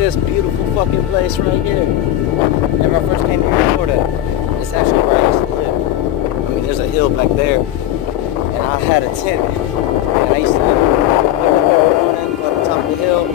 this beautiful fucking place right here. Whenever I first came here in Florida, it's actually where I used to live. I mean, there's a hill back there, and I had a tent, and I used to wake up every morning, go up the top of the hill,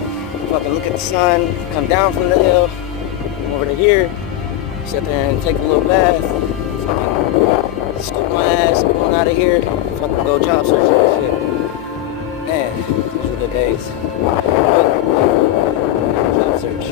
fucking look at the sun, come down from the hill, come over to here, sit there and take a little bath, fucking scoop my ass, I'm going out of here, fucking go job searching and shit. Man, those were the days. Job search.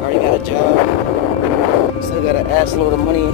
Already got a job. Still got an ass load of money.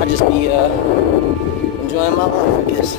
I just be enjoying my life, I guess.